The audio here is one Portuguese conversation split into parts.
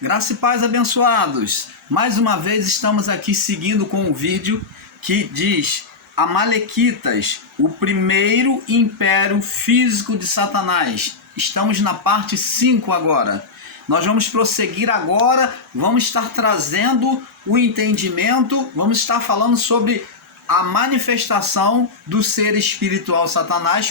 Graça e paz, abençoados. Mais uma vez estamos aqui seguindo com um vídeo que diz Amalequitas, o primeiro império físico de Satanás. Estamos na parte 5 agora. Nós vamos prosseguir agora, vamos estar trazendo o entendimento, vamos estar falando sobre a manifestação do ser espiritual Satanás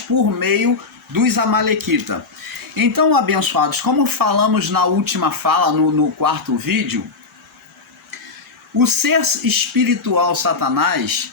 por meio dos Amalequitas. Então, abençoados, como falamos na última fala, no quarto vídeo, o ser espiritual Satanás,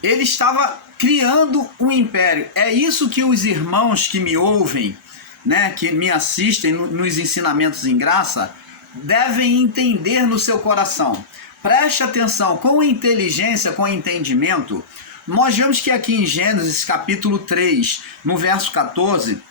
ele estava criando um império. É isso que os irmãos que me ouvem, né, que me assistem nos ensinamentos em graça, devem entender no seu coração. Preste atenção, com inteligência, com entendimento, nós vemos que aqui em Gênesis capítulo 3, no verso 14...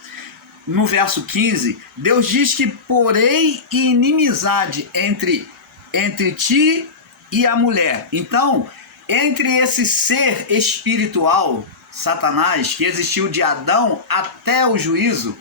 no verso 15, Deus diz que porém inimizade entre ti e a mulher. Então, entre esse ser espiritual, Satanás, que existiu de Adão até o juízo,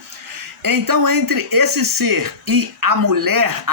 então entre esse ser e a mulher,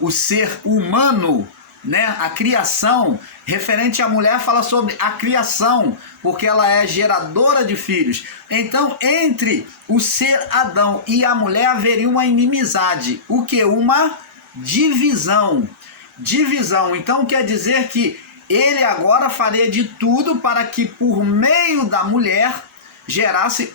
o ser humano, né, a criação, referente à mulher fala sobre a criação, porque ela é geradora de filhos. Então, entre o ser Adão e a mulher haveria uma inimizade. O que? Uma divisão. Divisão. Então, quer dizer que ele agora faria de tudo para que por meio da mulher gerasse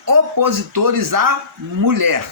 opositores à mulher.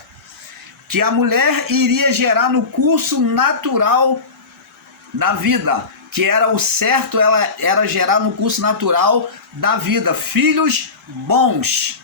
Que a mulher iria gerar no curso natural da vida, que era o certo, ela era gerar no curso natural da vida, filhos bons.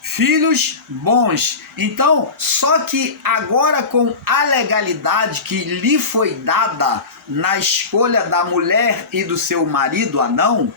Filhos bons. Então, só que agora com a legalidade que lhe foi dada na escolha da mulher e do seu marido Adão,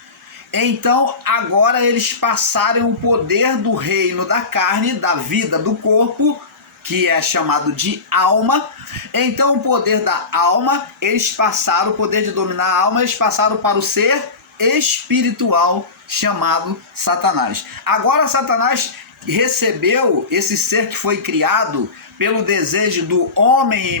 então agora eles passaram o poder do reino da carne, da vida, do corpo, que é chamado de alma. Então o poder da alma, eles passaram, o poder de dominar a alma, eles passaram para o ser espiritual chamado Satanás. Agora Satanás recebeu esse ser que foi criado pelo desejo do homem e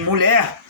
mulher.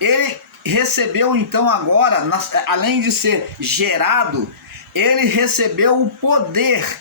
Ele recebeu então agora, além de ser gerado, ele recebeu o poder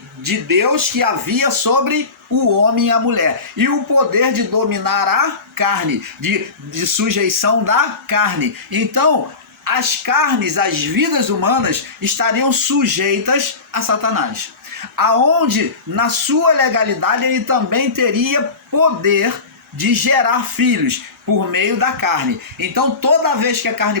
de Deus que havia sobre o homem e a mulher, e o poder de dominar a carne, de sujeição da carne. Então, as carnes, as vidas humanas estariam sujeitas a Satanás, aonde na sua legalidade ele também teria poder de gerar filhos por meio da carne. Então, toda vez que a carne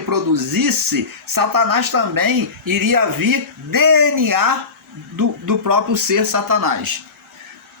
produzisse, Satanás também iria vir DNA do próprio ser Satanás.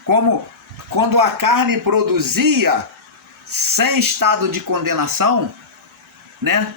Como quando a carne produzia sem estado de condenação, né?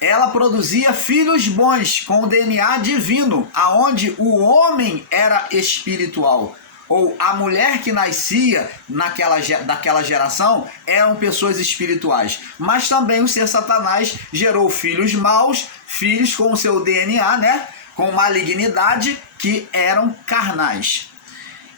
Ela produzia filhos bons com o DNA divino, aonde o homem era espiritual, ou a mulher que nascia daquela geração eram pessoas espirituais. Mas também o ser Satanás gerou filhos maus, filhos com o seu DNA, né? Com malignidade, que eram carnais.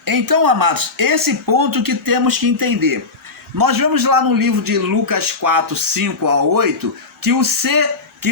Então, amados, esse ponto que temos que entender. Nós vemos lá no livro de Lucas 4, 5 a 8, que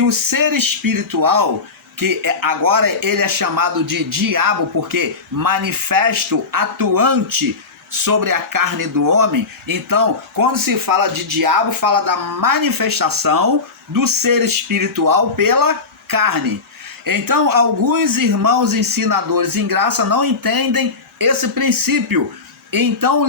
o ser espiritual, que agora ele é chamado de diabo, porque manifesto, atuante sobre a carne do homem. Então, quando se fala de diabo, fala da manifestação do ser espiritual pela carne. Então, alguns irmãos ensinadores em graça não entendem esse princípio, então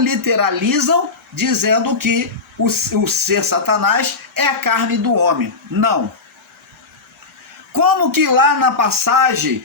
literalizam dizendo que o ser Satanás é a carne do homem. Não. Como que lá na passagem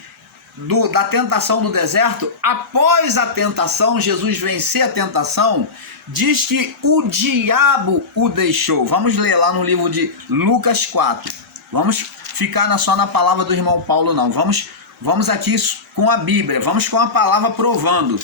da tentação do deserto, após a tentação, Jesus vencer a tentação, diz que o diabo o deixou. Vamos ler lá no livro de Lucas 4. Vamos ficar só na palavra do irmão Paulo, não. Vamos aqui com a Bíblia, vamos com a palavra provando.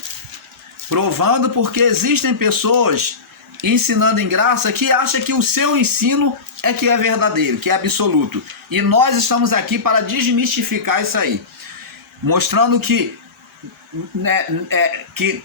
Provando, porque existem pessoas ensinando em graça que acham que o seu ensino é que é verdadeiro, que é absoluto. E nós estamos aqui para desmistificar isso aí. Mostrando que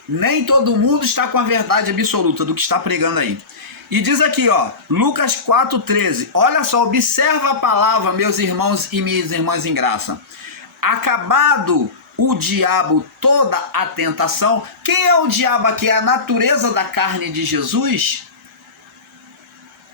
nem todo mundo está com a verdade absoluta do que está pregando aí. E diz aqui, ó, Lucas 4,13. Olha só, observa a palavra, meus irmãos e minhas irmãs em graça. Acabado o diabo toda a tentação. Quem é o diabo aqui? É a natureza da carne de Jesus?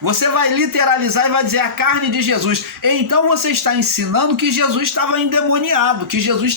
Você vai literalizar e vai dizer a carne de Jesus. Então você está ensinando que Jesus estava endemoniado, que Jesus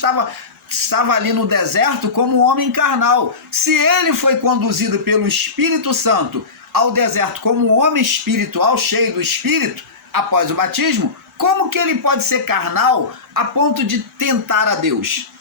estava ali no deserto como um homem carnal. Se ele foi conduzido pelo Espírito Santo ao deserto como um homem espiritual, cheio do Espírito, após o batismo, como que ele pode ser carnal a ponto de tentar a Deus?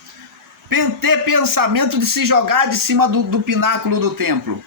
Ter pensamento de se jogar de cima do pináculo do templo.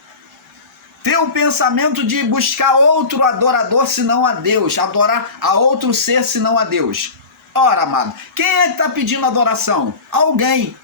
Ter o pensamento de buscar outro adorador senão a Deus, adorar a outro ser senão a Deus. Ora, amado, quem é que está pedindo adoração? Alguém.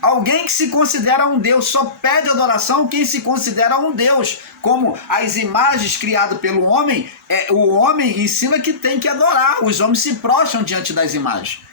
Alguém que se considera um Deus. Só pede adoração quem se considera um Deus. Como as imagens criadas pelo homem, o homem ensina que tem que adorar. Os homens se prostram diante das imagens.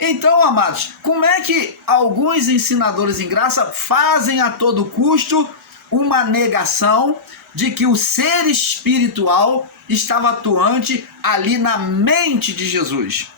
Então, amados, como é que alguns ensinadores em graça fazem a todo custo uma negação de que o ser espiritual estava atuante ali na mente de Jesus?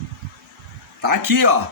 Tá aqui, ó,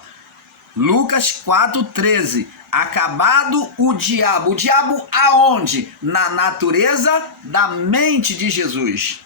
Lucas 4,13. Acabado o diabo. O diabo aonde? Na natureza da mente de Jesus.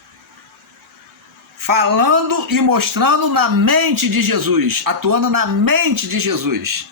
Falando e mostrando na mente de Jesus, atuando na mente de Jesus.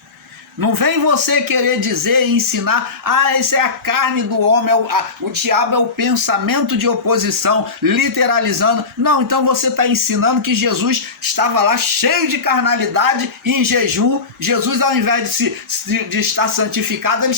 Não vem você querer dizer e ensinar, essa é a carne do homem, o diabo é o pensamento de oposição, literalizando. Não, então você está ensinando que Jesus estava lá cheio de carnalidade e em jejum. Jesus, ao invés de estar santificado, ele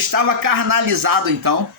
estava carnalizado, então.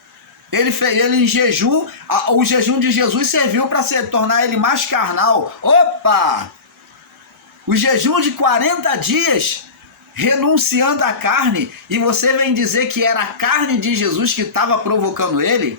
Ele em jejum, o jejum de Jesus serviu para tornar ele mais carnal. Opa! O jejum de 40 dias, renunciando à carne, e você vem dizer que era a carne de Jesus que estava provocando ele?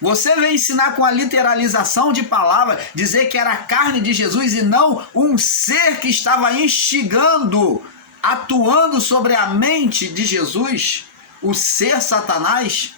Você vem ensinar com a literalização de palavra, dizer que era a carne de Jesus e não um ser que estava instigando, atuando sobre a mente de Jesus, o ser Satanás,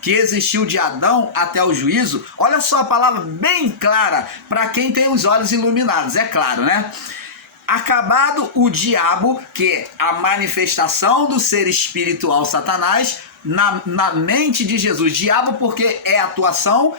que existiu de Adão até o juízo. Olha só a palavra bem clara para quem tem os olhos iluminados, é claro, né? Acabado o diabo, que é a manifestação do ser espiritual Satanás na mente de Jesus. Diabo porque é atuação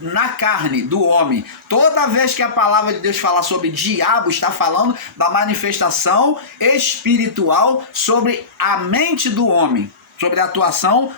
na carne do homem. Toda vez que a palavra de Deus fala sobre diabo, está falando da manifestação espiritual sobre a mente do homem, sobre a atuação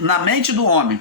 na mente do homem.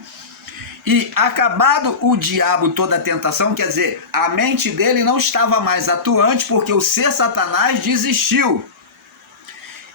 E acabado o diabo toda a tentação, quer dizer, a mente dele não estava mais atuante porque o ser Satanás desistiu.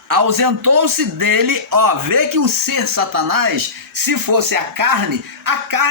Ausentou-se dele, vê que o ser Satanás, se fosse a carne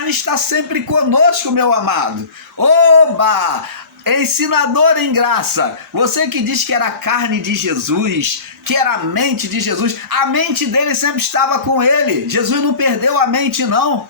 está sempre conosco, meu amado. Oba! Ensinador em graça, você que diz que era a carne de Jesus, que era a mente de Jesus, a mente dele sempre estava com ele. Jesus não perdeu a mente, não.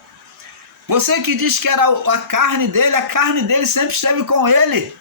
Você que diz que era a carne dele sempre esteve com ele.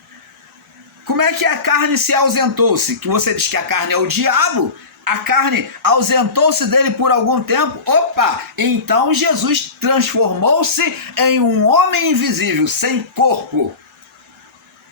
Como é que a carne se ausentou-se? Que você diz que a carne é o diabo, a carne ausentou-se dele por algum tempo. Opa! Então Jesus transformou-se em um homem invisível, sem corpo.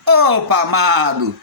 Opa, amado!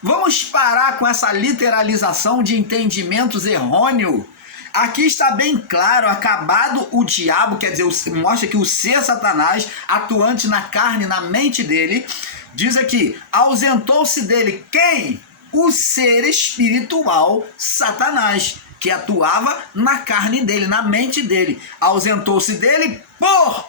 Vamos parar com essa literalização de entendimentos errôneos. Aqui está bem claro, acabado o diabo, quer dizer, mostra que o ser Satanás, atuante na carne, na mente dele, diz aqui, ausentou-se dele quem? O ser espiritual Satanás, que atuava na carne dele, na mente dele. Ausentou-se dele por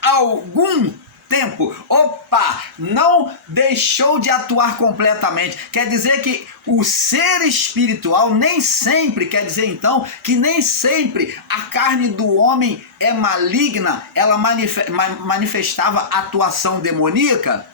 algum tempo. Opa! Não deixou de atuar completamente. Quer dizer que o ser espiritual nem sempre, quer dizer então que nem sempre a carne do homem é maligna, ela manifestava atuação demoníaca?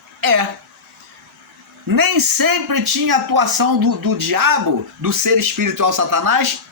Nem sempre tinha atuação do diabo, do ser espiritual Satanás?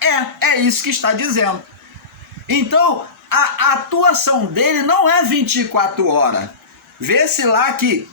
É isso que está dizendo. Então, a atuação dele não é 24 horas. Vê-se lá que,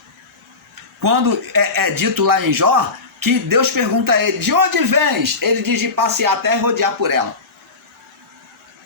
quando é dito lá em Jó, que Deus pergunta a ele, de onde vens? Ele diz de passear a terra e rodear por ela.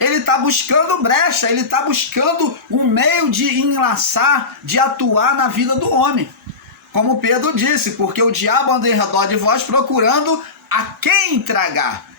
ele está buscando brecha, ele está buscando um meio de enlaçar, de atuar na vida do homem. Como Pedro disse, porque o diabo anda em redor de vós procurando a quem tragar.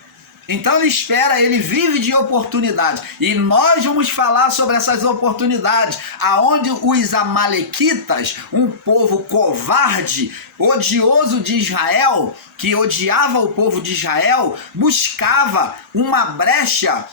Então ele espera, ele vive de oportunidades. E nós vamos falar sobre essas oportunidades, aonde os amalequitas, um povo covarde, odioso de Israel, que odiava o povo de Israel, buscava uma brecha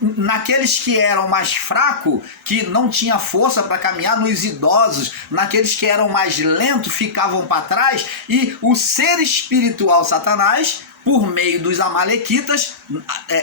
naqueles que eram mais fracos, que não tinha força para caminhar, nos idosos, naqueles que eram mais lentos, ficavam para trás, e o ser espiritual Satanás, por meio dos amalequitas,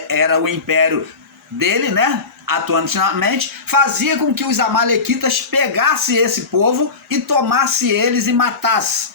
era o império dele, né, atualmente, fazia com que os amalequitas pegassem esse povo e tomasse eles e matasse,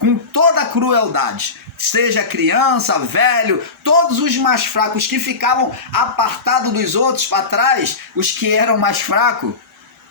com toda a crueldade. Seja criança, velho, todos os mais fracos que ficavam apartados dos outros para trás, os que eram mais fracos,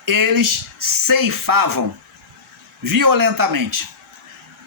eles ceifavam violentamente.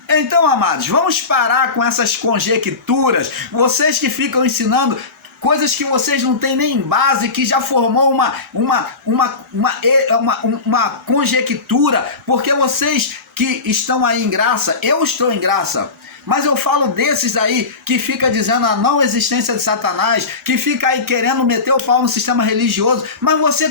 Então, amados, vamos parar com essas conjecturas. Vocês que ficam ensinando coisas que vocês não têm nem base, que já formou uma conjectura, porque vocês que estão aí em graça, eu estou em graça, mas eu falo desses aí que fica dizendo a não existência de Satanás, que fica aí querendo meter o pau no sistema religioso, mas você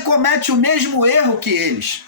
comete o mesmo erro que eles.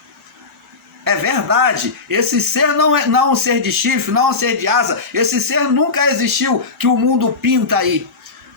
É verdade, esse ser não é um ser de chifre, não é um ser de asa, esse ser nunca existiu, que o mundo pinta aí,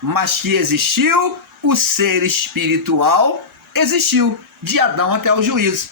mas que existiu, o ser espiritual existiu, de Adão até o juízo.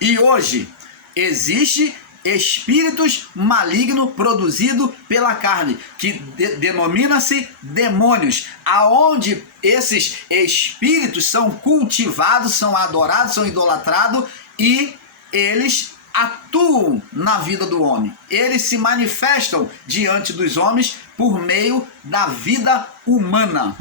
E hoje existe espíritos malignos produzidos pela carne, que denomina-se demônios, aonde esses espíritos são cultivados, são adorados, são idolatrados e eles atuam na vida do homem. Eles se manifestam diante dos homens por meio da vida humana.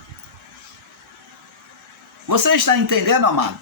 Você está entendendo, amado?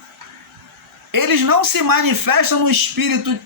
Eles não se manifestam no espírito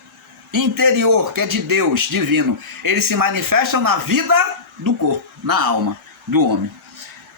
interior, que é de Deus, divino. Eles se manifestam na vida do corpo, na alma do homem.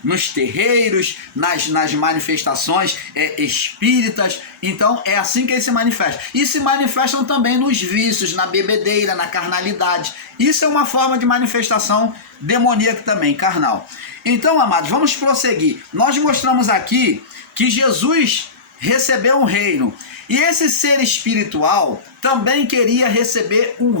Nos terreiros, nas manifestações espíritas. Então é assim que eles se manifestam. E se manifestam também nos vícios, na bebedeira, na carnalidade. Isso é uma forma de manifestação demoníaca também, carnal. Então, amados, vamos prosseguir. Nós mostramos aqui que Jesus recebeu um reino. E esse ser espiritual também queria receber um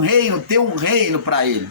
reino, ter um reino para ele.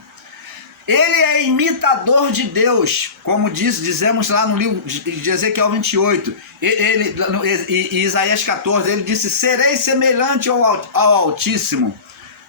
Ele é imitador de Deus, como dizemos lá no livro de Ezequiel 28, e Isaías 14, ele disse: serei semelhante ao Altíssimo,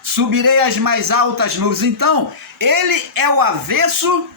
subirei às mais altas nuvens. Então, ele é o avesso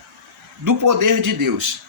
do poder de Deus.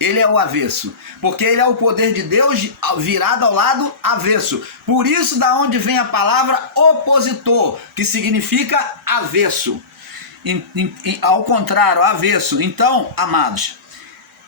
Ele é o avesso, porque ele é o poder de Deus virado ao lado avesso. Por isso, da onde vem a palavra opositor, que significa avesso. Ao contrário, avesso. Então, amados,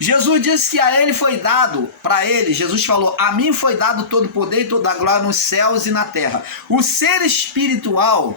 Jesus disse que a ele foi dado, para ele, Jesus falou: a mim foi dado todo o poder e toda a glória nos céus e na terra. O ser espiritual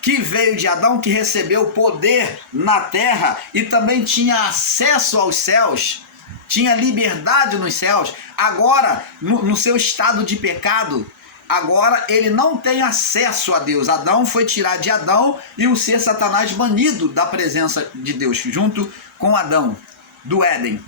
que veio de Adão, que recebeu poder na terra e também tinha acesso aos céus, tinha liberdade nos céus, agora, no seu estado de pecado, agora ele não tem acesso a Deus. Adão foi tirado de Adão e o ser Satanás banido da presença de Deus, junto com Adão, do Éden.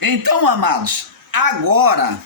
Então, amados, agora,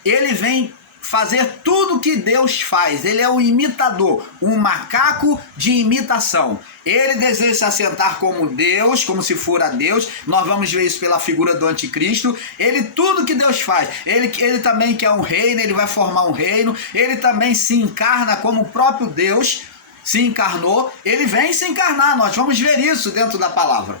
ele vem fazer tudo que Deus faz. Ele é um imitador, um macaco de imitação. Ele deseja se assentar como Deus, como se for a Deus. Nós vamos ver isso pela figura do anticristo. Ele, tudo que Deus faz, ele também quer um reino, ele vai formar um reino. Ele também se encarna como o próprio Deus se encarnou. Ele vem se encarnar, nós vamos ver isso dentro da palavra,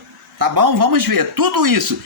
tá bom? Vamos ver tudo isso.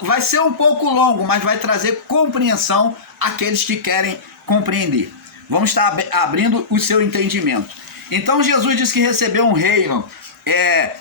Vai ser um pouco longo, mas vai trazer compreensão àqueles que querem compreender. Vamos estar abrindo o seu entendimento. Então Jesus disse que recebeu um reino.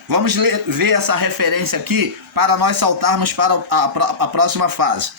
Vamos ver essa referência aqui para nós saltarmos para a próxima fase.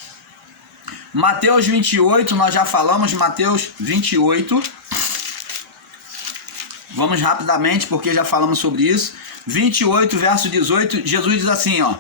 Mateus 28, nós já falamos, Mateus 28. Vamos rapidamente, porque já falamos sobre isso. 28, verso 18, Jesus diz assim, ó: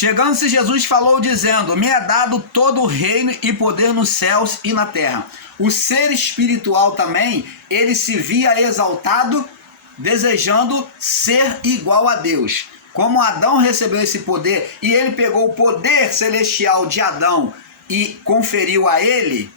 Chegando-se Jesus falou dizendo: me é dado todo o reino e poder nos céus e na terra. O ser espiritual também, ele se via exaltado, desejando ser igual a Deus. Como Adão recebeu esse poder e ele pegou o poder celestial de Adão e conferiu a ele,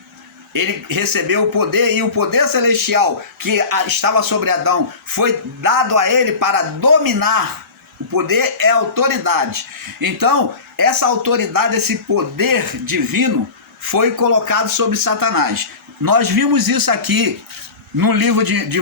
ele recebeu o poder, e o poder celestial que estava sobre Adão foi dado a ele para dominar. O poder é autoridade. Então, essa autoridade, esse poder divino foi colocado sobre Satanás. Nós vimos isso aqui no livro de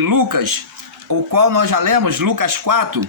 Lucas, o qual nós já lemos, Lucas 4,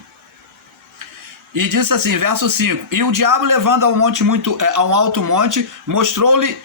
e diz assim, verso 5: e o diabo, levando a um alto monte, mostrou-lhe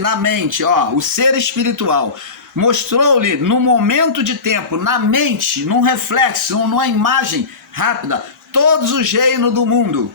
na mente, o ser espiritual, mostrou-lhe no momento de tempo, na mente, num reflexo, numa imagem rápida, todos os reinos do mundo.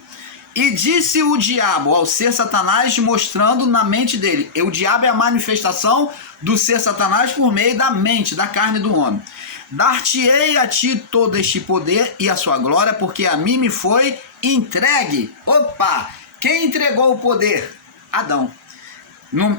E disse o diabo ao ser Satanás, mostrando na mente dele. E o diabo é a manifestação do ser Satanás por meio da mente, da carne do homem. Dar-te-ei a ti todo este poder e a sua glória, porque a mim me foi entregue. Opa! Quem entregou o poder? Adão.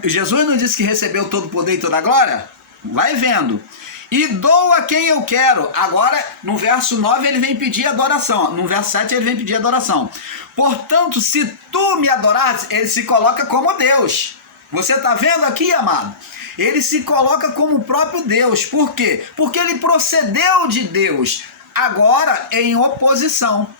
Jesus não disse que recebeu todo o poder e toda a glória? Vai vendo. E dou a quem eu quero. Agora, no verso 9, ele vem pedir adoração. No verso 7, ele vem pedir adoração. Portanto, se tu me adorares, ele se coloca como Deus. Você está vendo aqui, amado? Ele se coloca como o próprio Deus. Por quê? Porque ele procedeu de Deus. Agora, em oposição.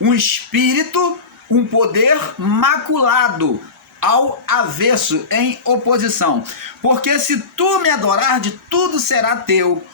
Um espírito, um poder maculado, ao avesso, em oposição. Porque se tu me adorar, de tudo será teu.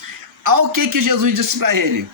Ao que Jesus disse para ele?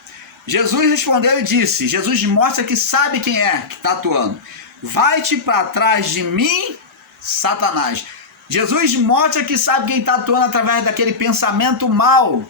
Jesus respondeu e disse, Jesus mostra que sabe quem é que está atuando. Vai-te para trás de mim, Satanás. Jesus mostra que sabe quem está atuando através daquele pensamento mau,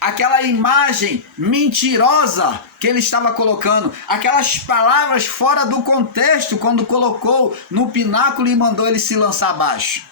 aquela imagem mentirosa que ele estava colocando, aquelas palavras fora do contexto, quando colocou no pináculo e mandou ele se lançar abaixo.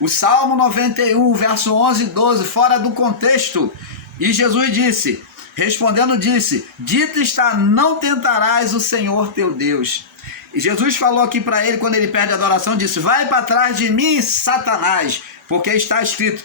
O Salmo 91, verso 11 e 12, fora do contexto. E Jesus disse, respondendo disse, dito está, não tentarás o Senhor teu Deus. E Jesus falou aqui para ele, quando ele perde a adoração, disse, vai para trás de mim, Satanás, porque está escrito,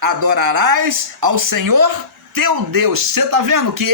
adorarás ao Senhor teu Deus. Você está vendo que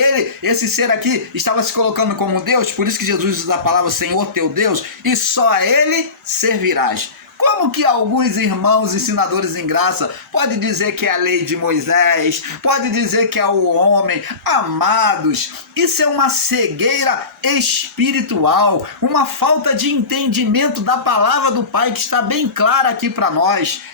esse ser aqui, estava se colocando como Deus? Por isso que Jesus usa a palavra Senhor teu Deus, e só a ele servirás. Como que alguns irmãos ensinadores em graça podem dizer que é a lei de Moisés, pode dizer que é o homem? Amados, isso é uma cegueira espiritual, uma falta de entendimento da palavra do Pai, que está bem clara aqui para nós.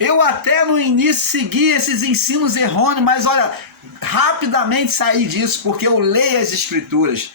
Eu até no início segui esses ensinos errôneos, mas olha, rapidamente saí disso, porque eu leio as Escrituras.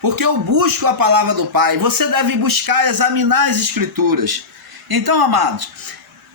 Porque eu busco a palavra do Pai. Você deve buscar, examinar as Escrituras. Então, amados,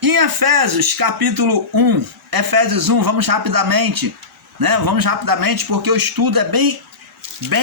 em Efésios capítulo 1, Efésios 1, vamos rapidamente, né? Vamos rapidamente, porque o estudo é bem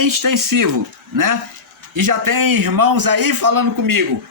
extensivo, né? E já tem irmãos aí falando comigo,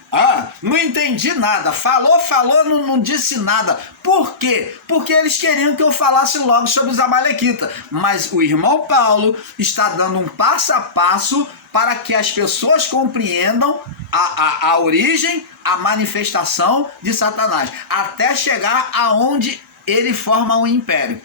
não entendi nada, falou, não disse nada. Por quê? Porque eles queriam que eu falasse logo sobre os amalequitas. Mas o irmão Paulo está dando um passo a passo para que as pessoas compreendam a origem, a manifestação de Satanás, até chegar aonde ele forma um império.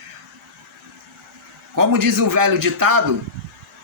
Como diz o velho ditado,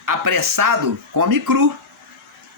apressado come cru.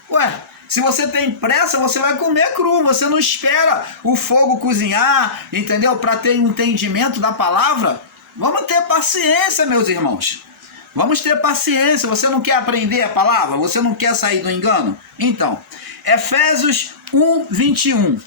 Ué, se você tem pressa, você vai comer cru, você não espera o fogo cozinhar, entendeu? Para ter entendimento da palavra. Vamos ter paciência, meus irmãos. Vamos ter paciência. Você não quer aprender a palavra? Você não quer sair do engano? Então, Efésios 1, 21.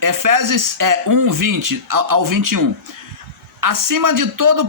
Efésios 1, 20 ao 21. Acima de todo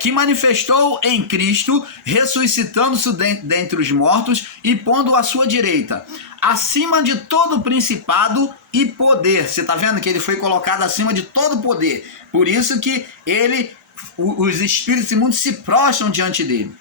que manifestou em Cristo, ressuscitando-se dentre os mortos e pondo à sua direita, acima de todo principado e poder. Você está vendo que ele foi colocado acima de todo poder. Por isso que os espíritos imundos se prostram diante dele.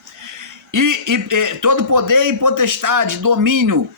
todo poder e potestade, domínio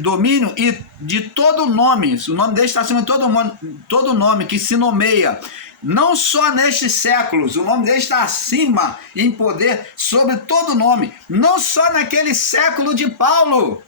domínio e de todo nome, o nome dele está acima de todo nome que se nomeia, não só nestes séculos, o nome dele está acima em poder sobre todo nome, não só naquele século de Paulo,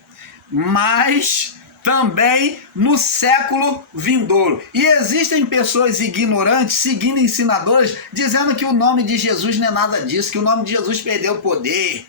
mas também no século vindouro. E existem pessoas ignorantes, seguindo ensinadores, dizendo que o nome de Jesus não é nada disso, que o nome de Jesus perdeu o poder.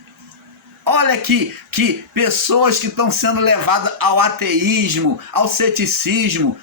Olha que pessoas que estão sendo levadas ao ateísmo, ao ceticismo,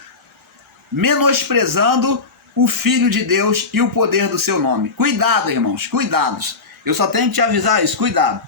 menosprezando o Filho de Deus e o poder do seu nome. Cuidado, irmãos, cuidados. Eu só tenho que te avisar isso, cuidado.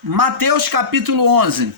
Mateus capítulo 11.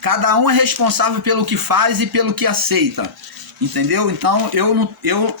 Cada um é responsável pelo que faz e pelo que aceita. Entendeu? Então, eu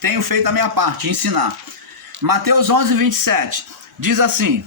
tenho feito a minha parte, ensinar. Mateus 11, 27. Diz assim.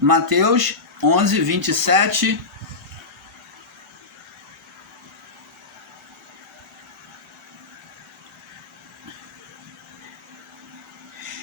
Mateus 11, 27.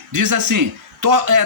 Diz assim: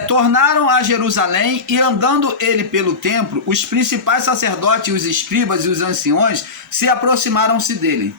tornaram a Jerusalém, e andando ele pelo templo, os principais sacerdotes, os escribas e os anciões se aproximaram-se dele.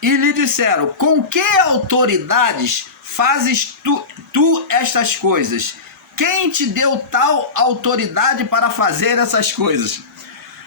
E lhe disseram: com que autoridades fazes tu estas coisas? Quem te deu tal autoridade para fazer essas coisas?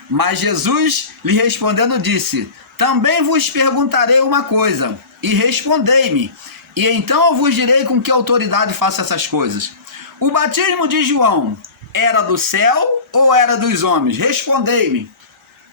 Mas Jesus, lhe respondendo, disse: também vos perguntarei uma coisa, e respondei-me, e então eu vos direi com que autoridade faço essas coisas. O batismo de João era do céu ou era dos homens? Respondei-me.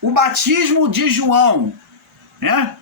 O batismo de João, né?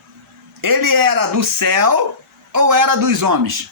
Ele era do céu ou era dos homens?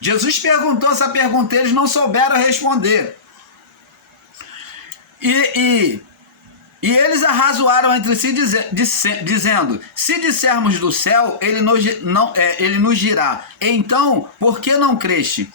Jesus perguntou essa pergunta, eles não souberam responder. E eles arrazoaram entre si, dizendo: se dissermos do céu, ele nos dirá: então, por que não creste?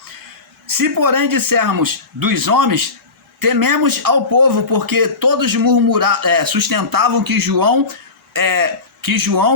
Se, porém, dissermos dos homens, tememos ao povo, porque todos sustentavam que João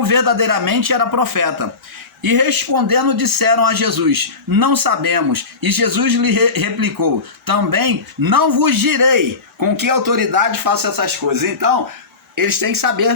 verdadeiramente era profeta. E respondendo, disseram a Jesus: não sabemos. E Jesus lhe replicou: também não vos direi com que autoridade faço essas coisas. Então, eles têm que saber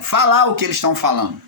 falar o que eles estão falando.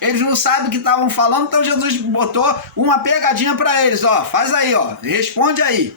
Eles não sabem o que estavam falando, então Jesus botou uma pegadinha para eles: ó, faz aí, ó, responde aí.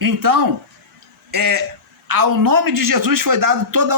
Então, ao nome de Jesus foi dado toda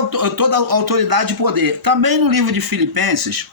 a autoridade e poder. Também no livro de Filipenses,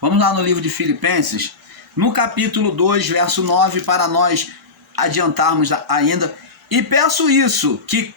vamos lá no livro de Filipenses, no capítulo 2, verso 9, para nós adiantarmos ainda. E peço isso, que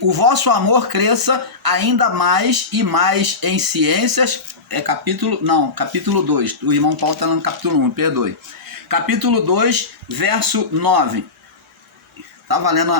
o vosso amor cresça ainda mais e mais em ciências. Capítulo 2. O irmão Paulo está no capítulo 1, perdoe. Capítulo 2, verso 9. Estava lendo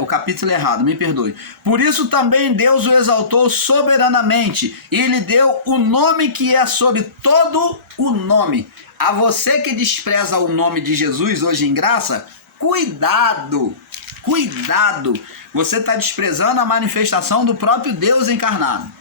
o capítulo errado, me perdoe. Por isso também Deus o exaltou soberanamente e lhe deu o nome que é sobre todo o nome. A você que despreza o nome de Jesus hoje em graça, cuidado, cuidado. Você está desprezando a manifestação do próprio Deus encarnado.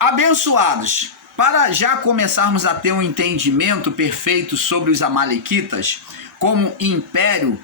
Abençoados, para já começarmos a ter um entendimento perfeito sobre os amalequitas como império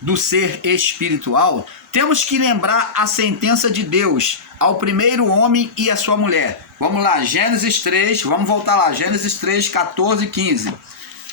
do ser espiritual, temos que lembrar a sentença de Deus ao primeiro homem e a sua mulher. Vamos lá, Gênesis 3, vamos voltar lá, Gênesis 3, 14 e 15.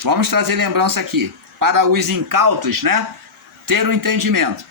Vamos trazer lembrança aqui, para os incautos, né, ter um entendimento.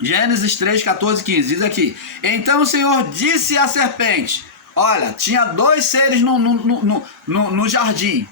Gênesis 3, 14 e 15, diz aqui: então o Senhor disse à serpente, olha, tinha dois seres no jardim,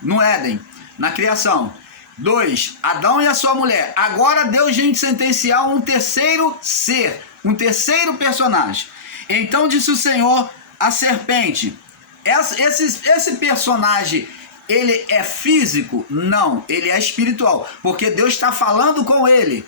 no Éden, na criação. 2, Adão e a sua mulher. Agora Deus vem sentenciar um terceiro ser, um terceiro personagem. Então disse o Senhor à serpente: esse personagem, ele é físico? Não, ele é espiritual, porque Deus está falando com ele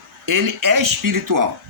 é espiritual.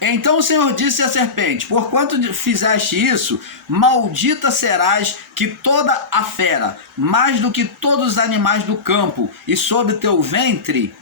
Então o Senhor disse à serpente: porquanto fizeste isso, maldita serás que toda a fera, mais do que todos os animais do campo, e sobre teu ventre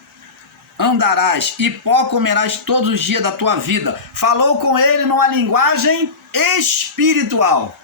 andarás, e pó comerás todos os dias da tua vida. Falou com ele numa linguagem espiritual.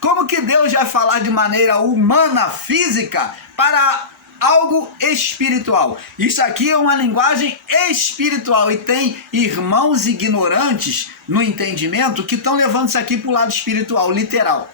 Como que Deus vai falar de maneira humana, física, para algo espiritual? Isso aqui é uma linguagem espiritual, e tem irmãos ignorantes no entendimento que estão levando isso aqui para o lado espiritual, literal.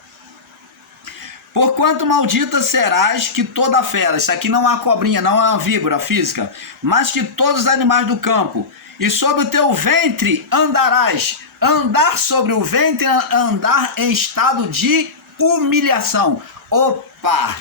Porquanto maldita serás que toda fera, isso aqui não é uma cobrinha, não é uma víbora física, mas que todos os animais do campo, e sobre o teu ventre andarás. Andar sobre o ventre, andar em estado de humilhação. Opa!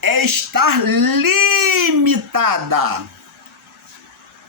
É estar limitada.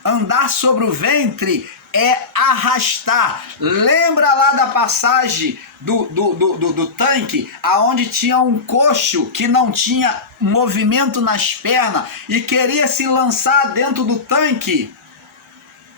Andar sobre o ventre é arrastar. Lembra lá da passagem do tanque, aonde tinha um coxo que não tinha movimento nas pernas e queria se lançar dentro do tanque?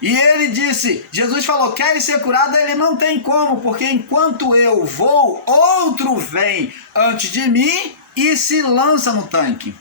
E ele disse, Jesus falou, quer ser curado? Ele não tem como, porque enquanto eu vou, outro vem antes de mim e se lança no tanque.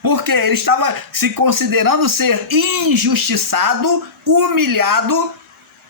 Porque ele estava se considerando ser injustiçado, humilhado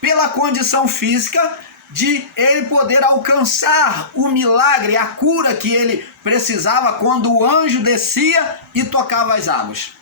pela condição física de ele poder alcançar o milagre, a cura que ele precisava quando o anjo descia e tocava as águas.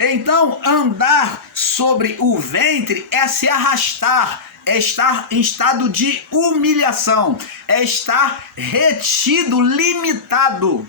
Então, andar sobre o ventre é se arrastar, é estar em estado de humilhação, é estar retido, limitado.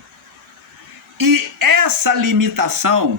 E essa limitação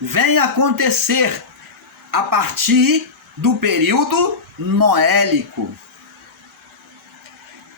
vem acontecer a partir do período noélico.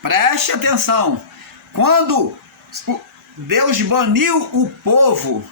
Preste atenção, quando Deus baniu o povo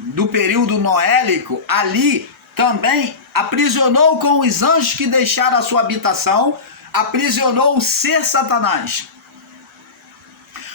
do período noélico, ali também aprisionou com os anjos que deixaram a sua habitação, aprisionou o ser Satanás.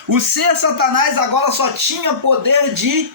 O ser Satanás agora só tinha poder de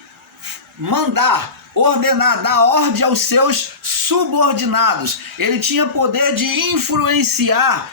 mandar, ordenar, dar ordem aos seus subordinados. Ele tinha poder de influenciar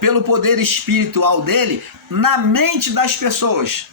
pelo poder espiritual dele na mente das pessoas.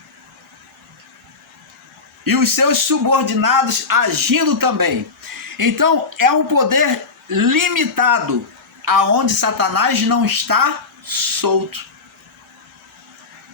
E os seus subordinados agindo também. Então é um poder limitado, aonde Satanás não está solto.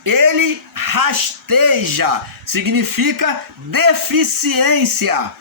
Ele rasteja, significa deficiência,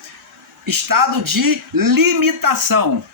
estado de limitação.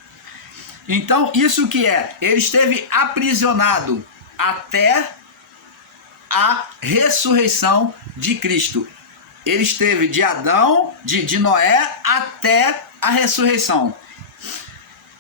Então isso que é? Ele esteve aprisionado até a ressurreição de Cristo. Ele esteve de Adão, de Noé, até a ressurreição.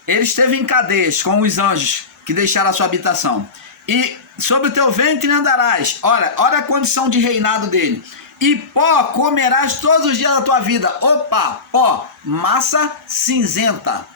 Ele esteve em cadeias com os anjos que deixaram a sua habitação. E sobre o teu ventre andarás. Olha a condição de reinado dele. E pó comerás todos os dias da tua vida. Opa, pó, massa cinzenta.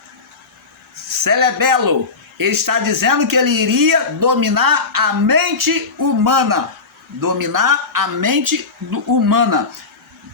Cerebelo. Ele está dizendo que ele iria dominar a mente humana. Dominar a mente humana.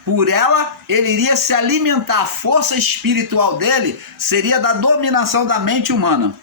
Por ela, ele iria se alimentar. A força espiritual dele seria da dominação da mente humana.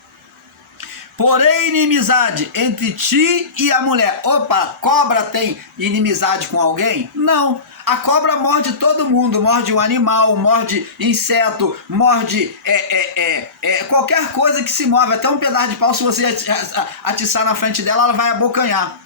Porém, inimizade entre ti e a mulher. Opa, cobra tem inimizade com alguém? Não. A cobra morde todo mundo. Morde um animal, morde inseto, morde qualquer coisa que se move. Até um pedaço de pau, se você atiçar na frente dela, ela vai abocanhar.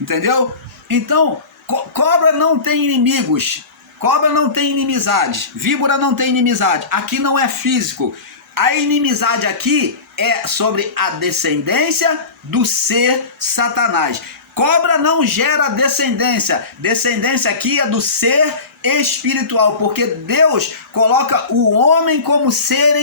Entendeu? Então, cobra não tem inimigos. Cobra não tem inimizade. Víbora não tem inimizade. Aqui não é físico. A inimizade aqui é sobre a descendência do ser Satanás. Cobra não gera descendência. Descendência aqui é do ser espiritual, porque Deus coloca o homem como ser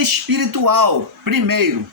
espiritual primeiro.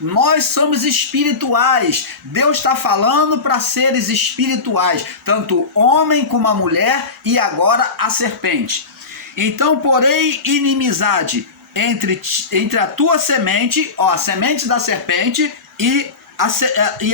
Nós somos espirituais. Deus está falando para seres espirituais, tanto o homem como a mulher e agora a serpente. Então, porém, inimizade entre a tua semente, a semente da serpente e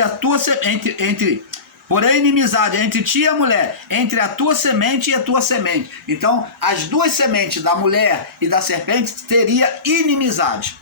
a tua semente, porém inimizade entre ti e a mulher, entre a tua semente e a tua semente. Então, as duas sementes da mulher e da serpente teria inimizade.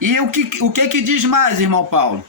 E o que diz mais, irmão Paulo?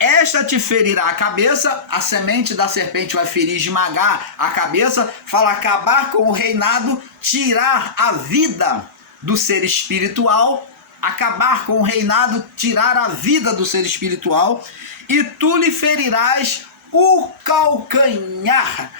Esta te ferirá a cabeça, a semente da serpente vai ferir, esmagar a cabeça, fala acabar com o reinado, tirar a vida do ser espiritual, acabar com o reinado, tirar a vida do ser espiritual, e tu lhe ferirás O calcanhar.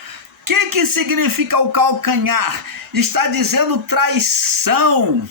O que significa o calcanhar? Está dizendo traição,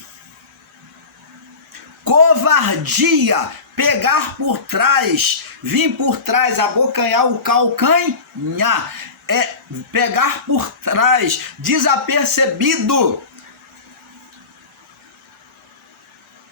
covardia, pegar por trás, vir por trás, abocanhar o calcanhar. É pegar por trás, desapercebido.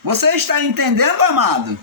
Você está entendendo, amado?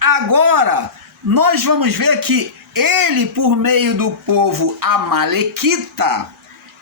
Agora, nós vamos ver que ele, por meio do povo amalequita,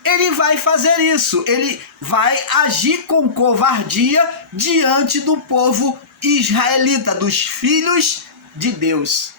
ele vai fazer isso. Ele vai agir com covardia diante do povo israelita, dos filhos de Deus.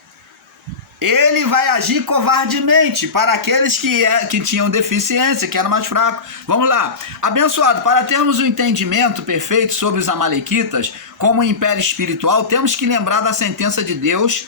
Ele vai agir covardemente para aqueles que tinham deficiência, que eram mais fracos. Vamos lá. Abençoado, para termos um entendimento perfeito sobre os amalequitas, como um império espiritual, temos que lembrar da sentença de Deus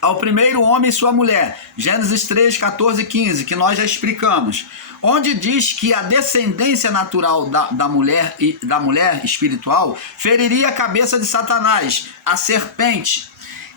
ao primeiro homem e sua mulher. Gênesis 3, 14 e 15, que nós já explicamos. Onde diz que a descendência natural da mulher espiritual feriria a cabeça de Satanás, a serpente.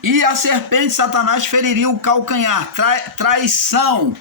E a serpente, Satanás, feriria o calcanhar, traição,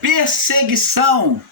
perseguição,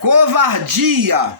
covardia.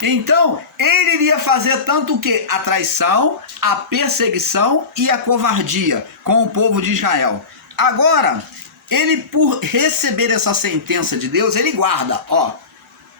Então, ele iria fazer tanto o que? A traição, a perseguição e a covardia com o povo de Israel. Agora, ele, por receber essa sentença de Deus, ele guarda,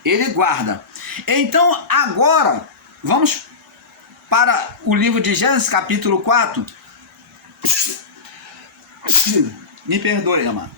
ele guarda. Então, agora, vamos para o livro de Gênesis, capítulo 4. Me perdoe, amado.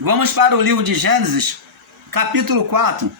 Vamos para o livro de Gênesis, capítulo 4.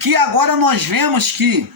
Que agora nós vemos que...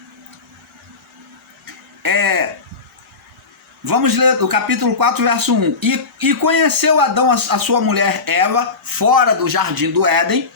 Vamos ler o capítulo 4, verso 1. E conheceu Adão a sua mulher Eva, fora do jardim do Éden,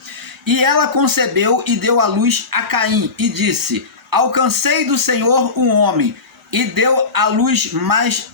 e ela concebeu e deu à luz a Caim, e disse... Alcancei do Senhor um homem, e deu à luz mais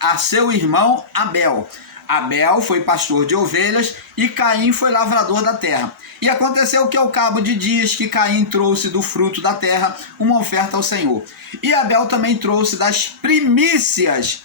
a seu irmão Abel. Abel foi pastor de ovelhas, e Caim foi lavrador da terra. E aconteceu que ao cabo de dias que Caim trouxe do fruto da terra uma oferta ao Senhor. E Abel também trouxe das primícias,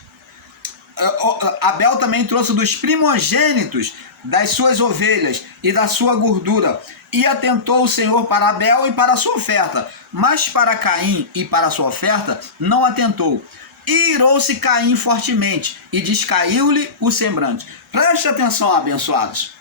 Abel também trouxe dos primogênitos das suas ovelhas e da sua gordura. E atentou o Senhor para Abel e para a sua oferta, mas para Caim e para a sua oferta não atentou. E irou-se Caim fortemente, e descaiu-lhe o semblante. Preste atenção, abençoados.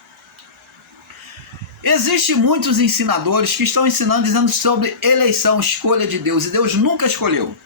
Existem muitos ensinadores que estão ensinando, dizendo sobre eleição, escolha de Deus, e Deus nunca escolheu.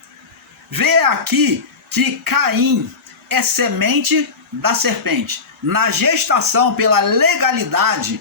Vê aqui que Caim é semente da serpente. Na gestação, pela legalidade,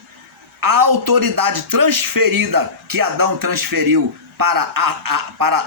a autoridade transferida que Adão transferiu para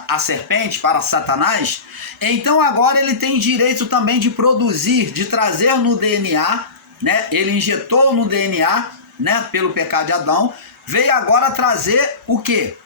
a serpente, para Satanás, então agora ele tem direito também de produzir, de trazer no DNA, né? Ele injetou no DNA, né? Pelo pecado de Adão, veio agora trazer o quê?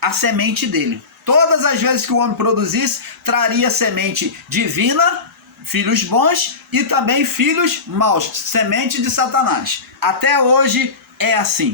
A semente dele. Todas as vezes que o homem produzisse, traria semente divina, filhos bons, e também filhos maus, semente de Satanás. Até hoje é assim.